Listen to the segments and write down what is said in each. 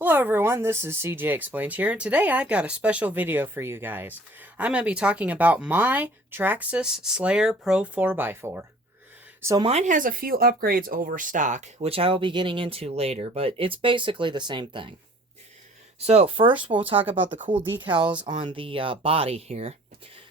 Hello everyone, this is CJ Explains here. Today I've got a special video for you guys. I'm going to be talking about my Traxxas Slayer Pro 4x4. So mine has a few upgrades over stock, which I will be getting into later, but it's basically the same thing. So first we'll talk about the cool decals on the body here.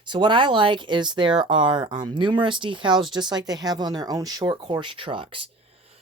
So what I like is there are numerous decals just like they have on their own short course trucks.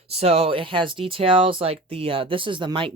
So it has details like this is the Mike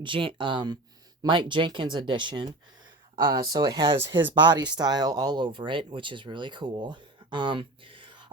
Jenkins edition. So it has his body style all over it, which is really cool.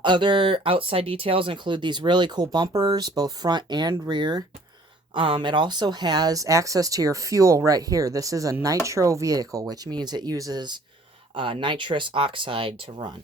Other outside details include these really cool bumpers, both front and rear. It also has access to your fuel right here. This is a nitro vehicle, which means it uses nitrous oxide to run.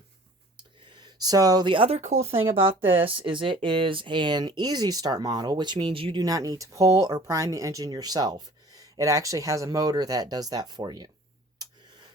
So the other cool thing about this is it is an easy start model, which means you do not need to pull or prime the engine yourself. It actually has a motor that does that for you.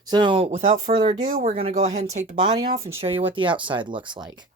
So without further ado, we're going to go ahead and take the body off and show you what the outside looks like.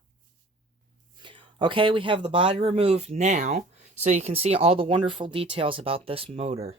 Okay, we have the body removed now, so you can see all the wonderful details about this motor.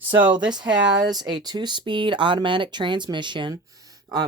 So this has a 2-speed automatic transmission.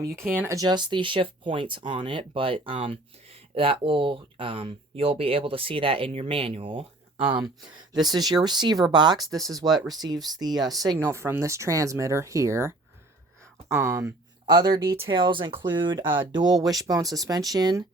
You can adjust the shift points on it, but that will you'll be able to see that in your manual. This is your receiver box. This is what receives the signal from this transmitter here. Other details include dual wishbone suspension.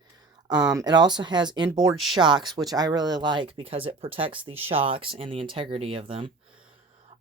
It also has inboard shocks, which I really like because it protects the shocks and the integrity of them.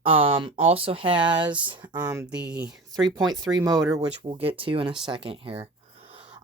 Also has the 3.3 motor, which we'll get to in a second here.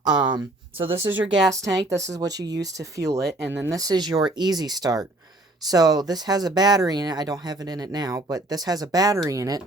So this is your gas tank. This is what you use to fuel it. And then this is your easy start. So this has a battery in it. I don't have it in it now, but this has a battery in it.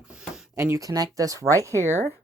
And you connect this right here,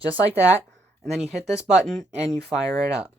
just like that. And then you hit this button and you fire it up.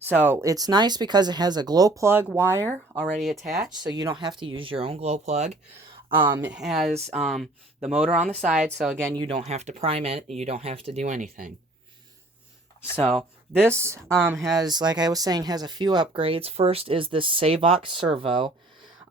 So it's nice because it has a glow plug wire already attached, so you don't have to use your own glow plug. It has the motor on the side, so again, you don't have to prime it. You don't have to do anything. So this has, like I was saying, has a few upgrades. First is this Savox servo.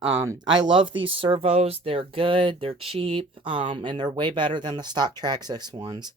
I love these servos. They're good, they're cheap, and they're way better than the stock Traxxas ones.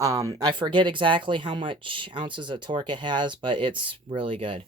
I forget exactly how much ounces of torque it has, but it's really good.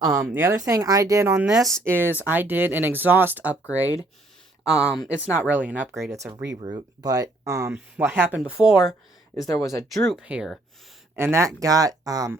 The other thing I did on this is I did an exhaust upgrade. It's not really an upgrade, it's a reroute, but what happened before is there was a droop here, and that got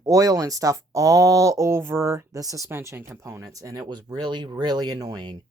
oil and stuff all over the suspension components, and it was really, really annoying.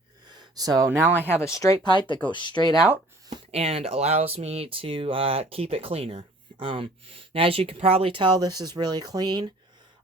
So now I have a straight pipe that goes straight out and allows me to keep it cleaner. Now, as you can probably tell, this is really clean.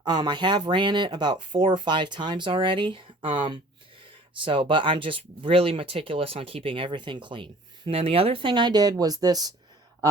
I have ran it about 4 or 5 times already. But I'm just really meticulous on keeping everything clean. And then the other thing I did was this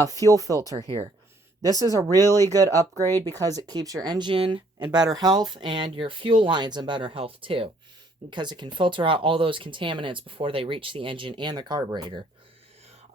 fuel filter here. This is a really good upgrade because it keeps your engine in better health and your fuel lines in better health too, because it can filter out all those contaminants before they reach the engine and the carburetor.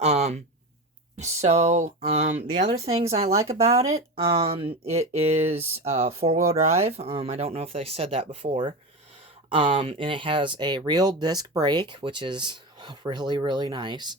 The other things I like about it, it is 4-wheel drive. I don't know if they said that before. And it has a real disc brake, which is really, really nice.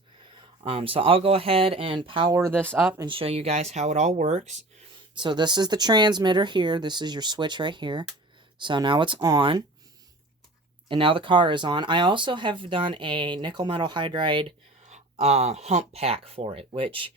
So I'll go ahead and power this up and show you guys how it all works. So this is the transmitter here. This is your switch right here. So now it's on. And now the car is on. I also have done a nickel metal hydride hump pack for it, which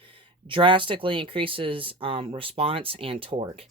drastically increases response and torque.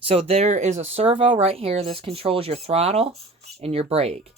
So there is a servo right here. This controls your throttle and your brake.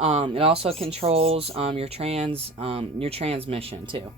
It also controls your transmission too.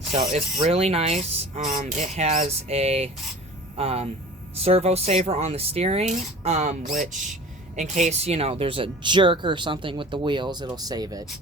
So it's really nice. It has a servo saver on the steering, which, in case, you know, there's a jerk or something with the wheels, it'll save it.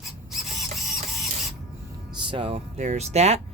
So there's that.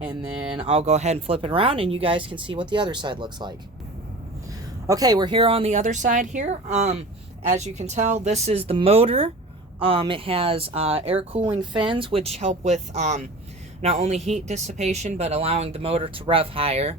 And then I'll go ahead and flip it around and you guys can see what the other side looks like. Okay, we're here on the other side here. As you can tell, this is the motor. It has air cooling fins, which help with not only heat dissipation, but allowing the motor to rev higher.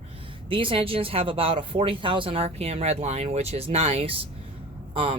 These engines have about a 40,000 RPM redline, which is nice.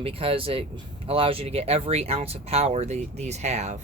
because it allows you to get every ounce of power these have.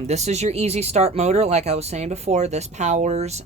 This is your easy start motor, like I was saying before. This powers,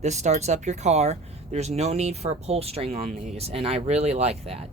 this starts up your car. There's no need for a pull string on these, and I really like that.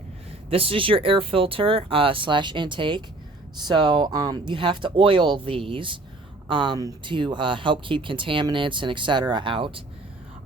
This is your air filter slash intake. So you have to oil these to help keep contaminants and etc. out.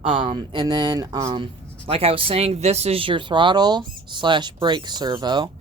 And then, like I was saying, this is your throttle slash brake servo.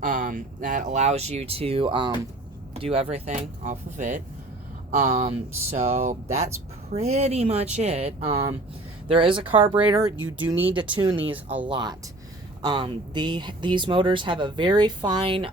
That allows you to do everything off of it. So that's pretty much it. There is a carburetor. You do need to tune these a lot. These motors have a very fine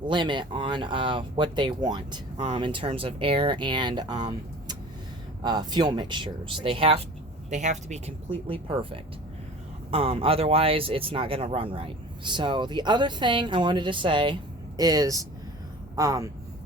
limit on what they want in terms of air and fuel mixtures. They have to be completely perfect. Otherwise, it's not going to run right. So the other thing I wanted to say is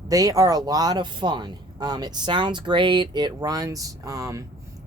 they are a lot of fun. It sounds great. It runs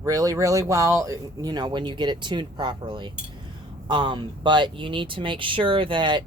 really, really well, you know, when you get it tuned properly. But you need to make sure that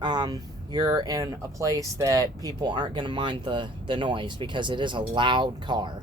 you're in a place that people aren't going to mind the noise, because it is a loud car.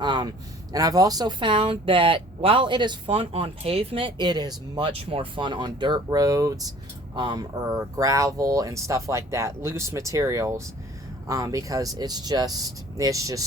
And I've also found that while it is fun on pavement, it is much more fun on dirt roads or gravel and stuff like that, loose materials, because it's just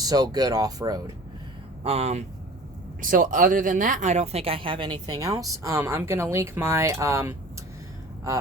so good off-road. So other than that, I don't think I have anything else. I'm going to link my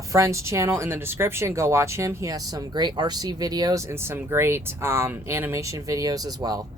friend's channel in the description. Go watch him. He has some great RC videos and some great animation videos as well.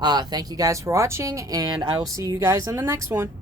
Thank you guys for watching, and I will see you guys in the next one.